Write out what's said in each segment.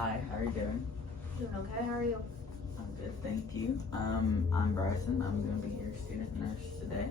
Hi, how are you doing? Doing okay, how are you? I'm good, thank you. I'm Bryson. I'm going to be your student nurse today.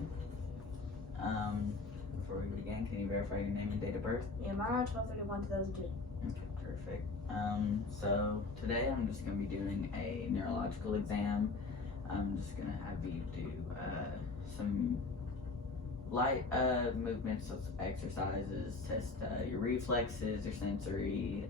Before we begin, can you verify your name and date of birth? Yeah, Mara, 12/31/2002. Okay, perfect. So today I'm just going to be doing a neurological exam. I'm just going to have you do some light movements, so exercises, test your reflexes, your sensory.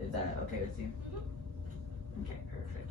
Is that okay with you? Okay, perfect.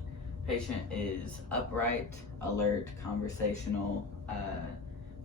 Patient is upright, alert, conversational.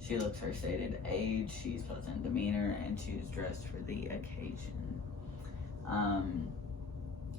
She looks her stated age, she's pleasant demeanor, and she's dressed for the occasion.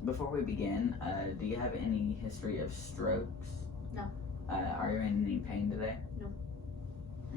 Before we begin, do you have any history of strokes? No. Are you in any pain today? No.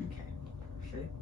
Okay, perfect.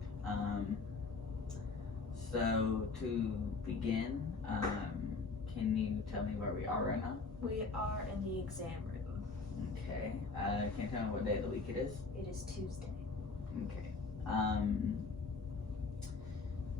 So to begin, can you tell me where we are right now? We are in the exam room. Okay. Can you tell me what day of the week it is? It is Tuesday. Okay.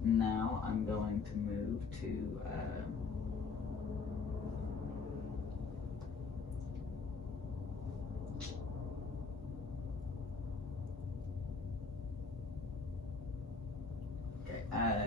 Now I'm going to move to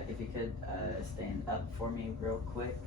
if you could stand up for me real quick.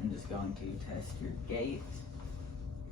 I'm just going to test your gait.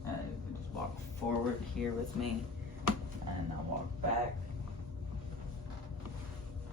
You can just walk forward here with me, and I'll walk back.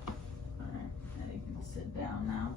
Alright, and you can sit down now.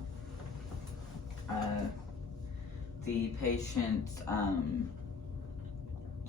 The patient's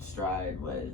stride was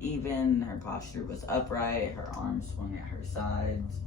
even, her posture was upright, her arms swung at her sides.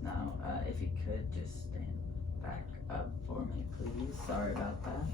Now, if you could just stand back up for me, please. Sorry about that.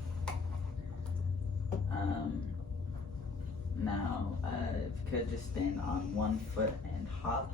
Now, if you could just stand on one foot and hop.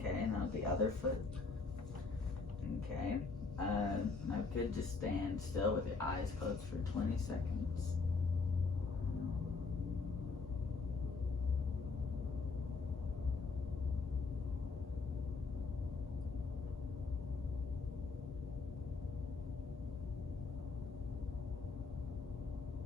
Okay, now the other foot. Okay. Now you could just stand still with your eyes closed for 20 seconds.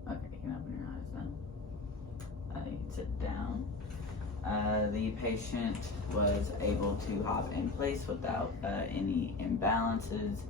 Okay, you can open your eyes now. You can sit down. The patient was able to hop in place without any imbalances,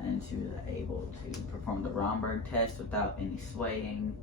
and she was able to perform the Romberg test without any swaying.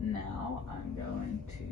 Now I'm going to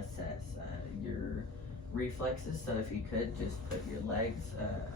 assess your reflexes. So if you could just put your legs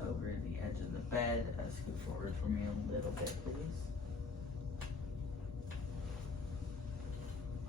over the edge of the bed, scoot forward for me a little bit, please.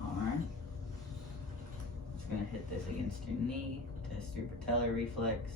Alright. Just gonna hit this against your knee, test your patellar reflex.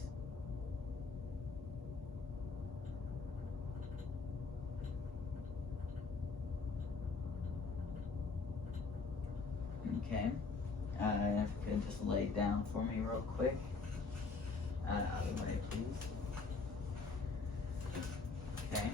Okay. If you could just lay down for me real quick. Out of the way, please. Okay.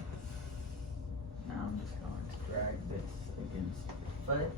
Now I'm just going to drag this against your foot.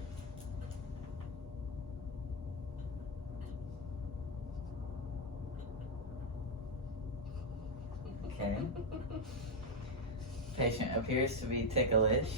Okay. Patient appears to be ticklish.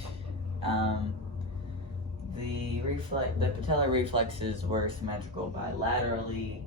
The patellar reflexes were symmetrical bilaterally,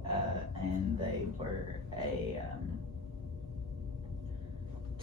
and they were a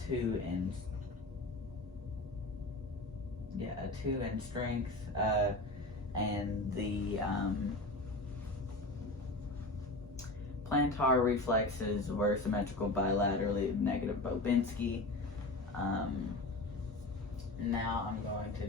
2 in strength, and the plantar reflexes were symmetrical bilaterally, negative Bobinski. Now I'm going to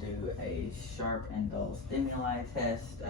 do a sharp and dull stimuli test,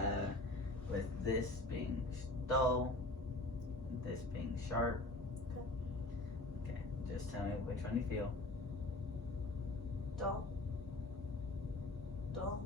with this being dull, this being sharp. Okay, just tell me which one you feel. Dull. Dull.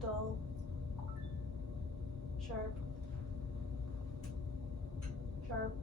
Dull. Sharp. Sharp.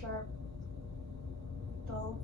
Sharp. Dull.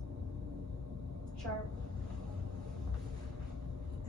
Sharp.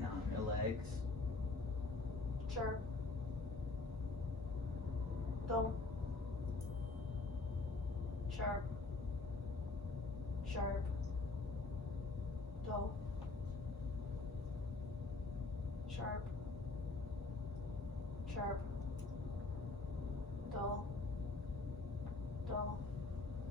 Now on your legs. Sharp. dull, sharp, sharp, dull, sharp, sharp, dull, dull.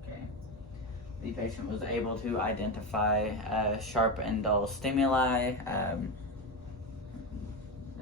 Okay. The patient was able to identify sharp and dull stimuli.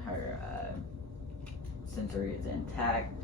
Her sensory is intact.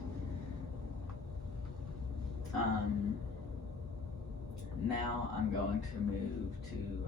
Now I'm going to move to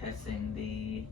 testing the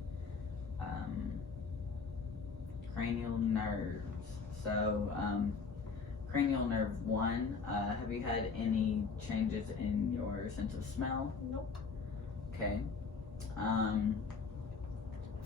cranial nerves. So, cranial nerve 1, have you had any changes in your sense of smell? Nope. Okay.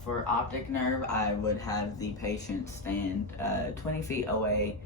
For optic nerve, I would have the patient stand 20 feet away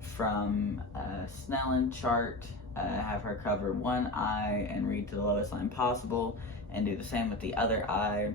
from a Snellen chart, have her cover one eye and read to the lowest line possible, and do the same with the other eye.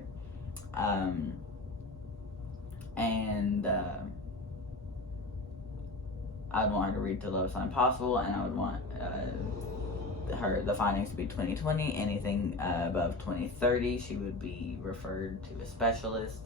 I'd want her to read to the lowest line possible, and I would want the findings to be 20/20. Anything above 20/30, she would be referred to a specialist.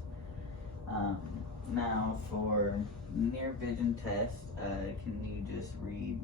Now for near vision test, can you just read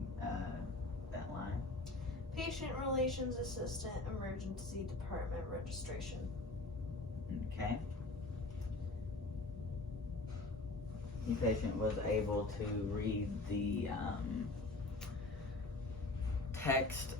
that line? Patient Relations Assistant, Emergency Department Registration. Okay. The patient was able to read the text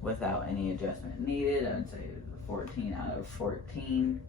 without any adjustment needed. I would say 14 out of 14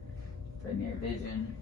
for near vision.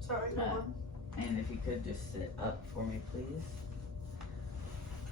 Sorry, go on. And if you could just sit up for me, please.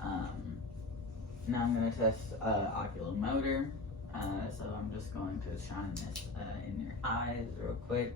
Now I'm going to test oculomotor. So I'm just going to shine this in your eyes real quick.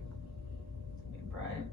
Be bright.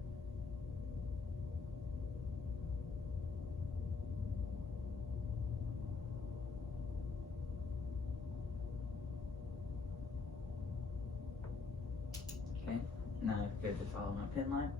Okay, now if you could just follow my pin line.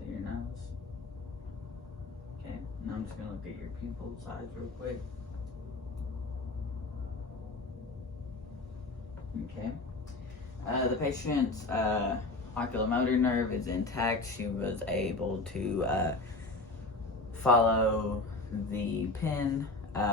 To your nose. Okay, now I'm just going to look at your pupil size real quick. Okay. The patient's oculomotor nerve is intact. She was able to follow the pin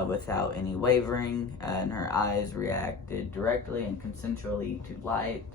without any wavering, and her eyes reacted directly and consensually to light,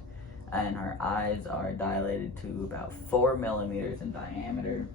and her eyes are dilated to about 4 millimeters in diameter.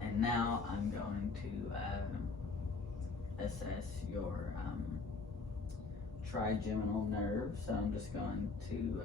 And now I'm going to assess your trigeminal nerve. So I'm just going to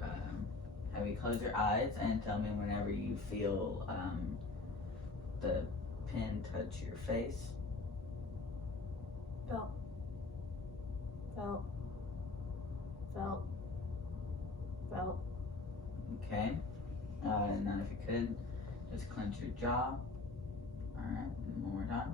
have you close your eyes and tell me whenever you feel the pin touch your face. Felt. Felt. Felt. Felt. Okay. And now if you could, just clench your jaw. Alright, one more time.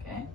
Okay.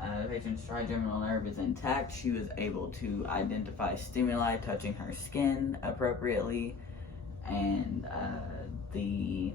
The patient's trigeminal nerve is intact. She was able to identify stimuli touching her skin appropriately, and the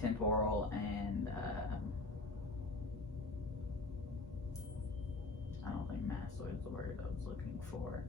temporal and I don't think mastoid is the word I was looking for.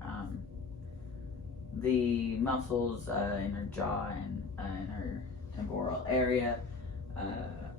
The muscles in her jaw and in her temporal area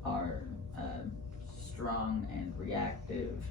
are strong and reactive.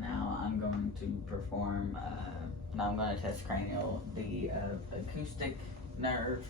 Now I'm going to perform, now I'm going to test the acoustic nerve.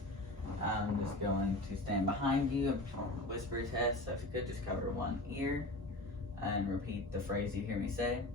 I'm just going to stand behind you and perform a whisper test. So if you could just cover one ear and repeat the phrase you hear me say.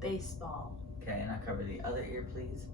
Baseball. Okay, and I'll cover the other ear, please.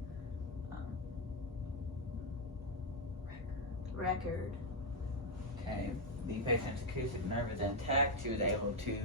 Record. Okay, the patient's acoustic nerve is intact. She was able to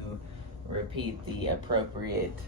repeat the appropriate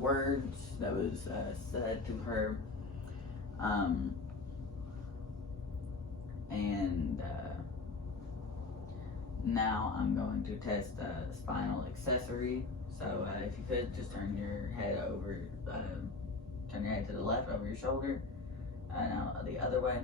words that was said to her. Now I'm going to test spinal accessory. So if you could just turn your head over, turn your head to the left over your shoulder, now the other way.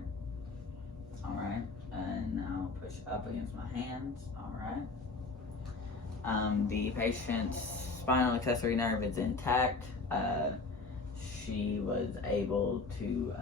All right, and now push up against my hands. All right. The patient's spinal accessory nerve is intact. She was able to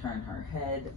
turn her head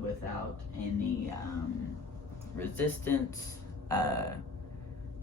without any resistance,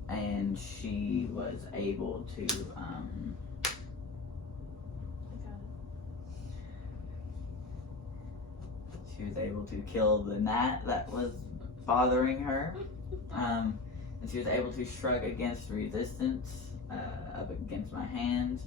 and she was able to kill the gnat that was bothering her, and she was able to shrug against resistance up against my hands.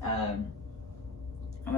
When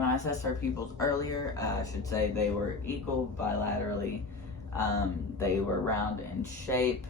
I assessed her pupils earlier, I should say they were equal bilaterally. They were round in shape.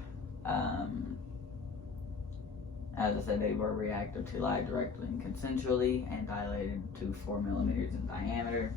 As I said, they were reactive to light directly and consensually, and dilated to 4 millimeters in diameter.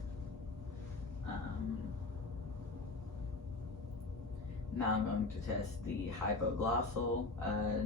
Now I'm going to test the hypoglossal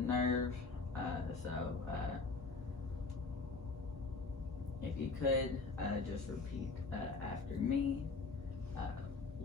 nerve. If you could, just repeat after me.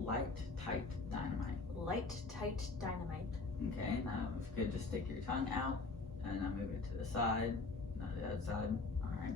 Light, tight, dynamite. Light, tight, dynamite. Okay, now if you could just stick your tongue out, and now move it to the side, not the other side. All right.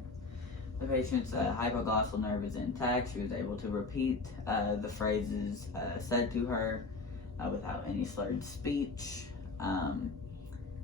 The patient's hypoglossal nerve is intact. She was able to repeat the phrases said to her without any slurred speech.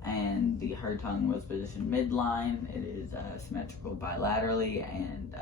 And her tongue was positioned midline. It is symmetrical bilaterally, and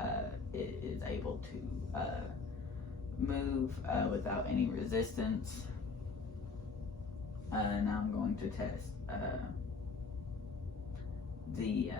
it is able to move without any resistance. Now I'm going to test the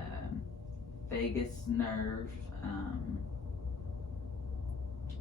vagus nerve, I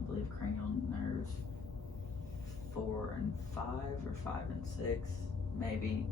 believe cranial nerves 4 and 5, or 5 and 6, maybe.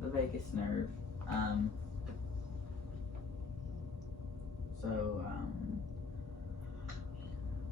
The vagus nerve.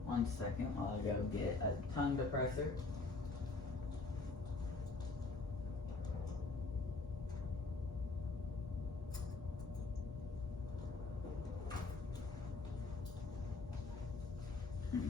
One second while I go get a tongue depressor.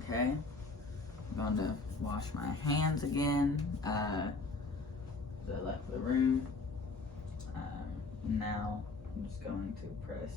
Okay, I'm going to wash my hands again. I left the room. Now I'm just going to press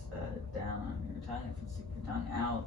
down on your tongue. If you stick your tongue out.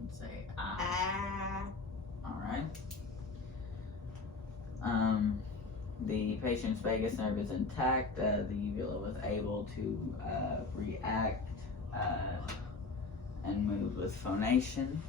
Let's say ah. All right. The patient's vagus nerve is intact. The uvula was able to react and move with phonation.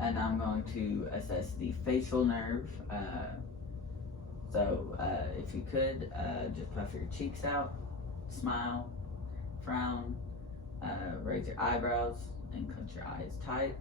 And I'm going to assess the facial nerve. If you could, just puff your cheeks out, smile, frown, raise your eyebrows, and clench your eyes tight.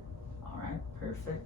All right, perfect.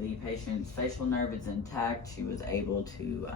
The patient's facial nerve is intact. She was able to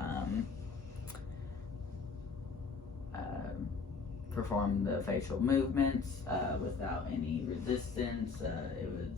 perform the facial movements without any resistance. It was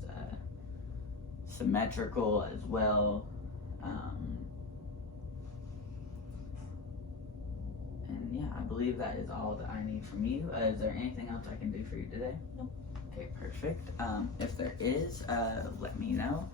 symmetrical as well. And yeah, I believe that is all that I need from you. Is there anything else I can do for you today? No. Okay, perfect. If there is, let me know.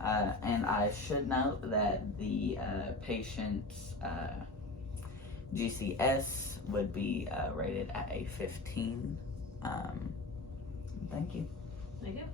And I should note that the patient's GCS would be rated at a 15. Thank you. Thank you.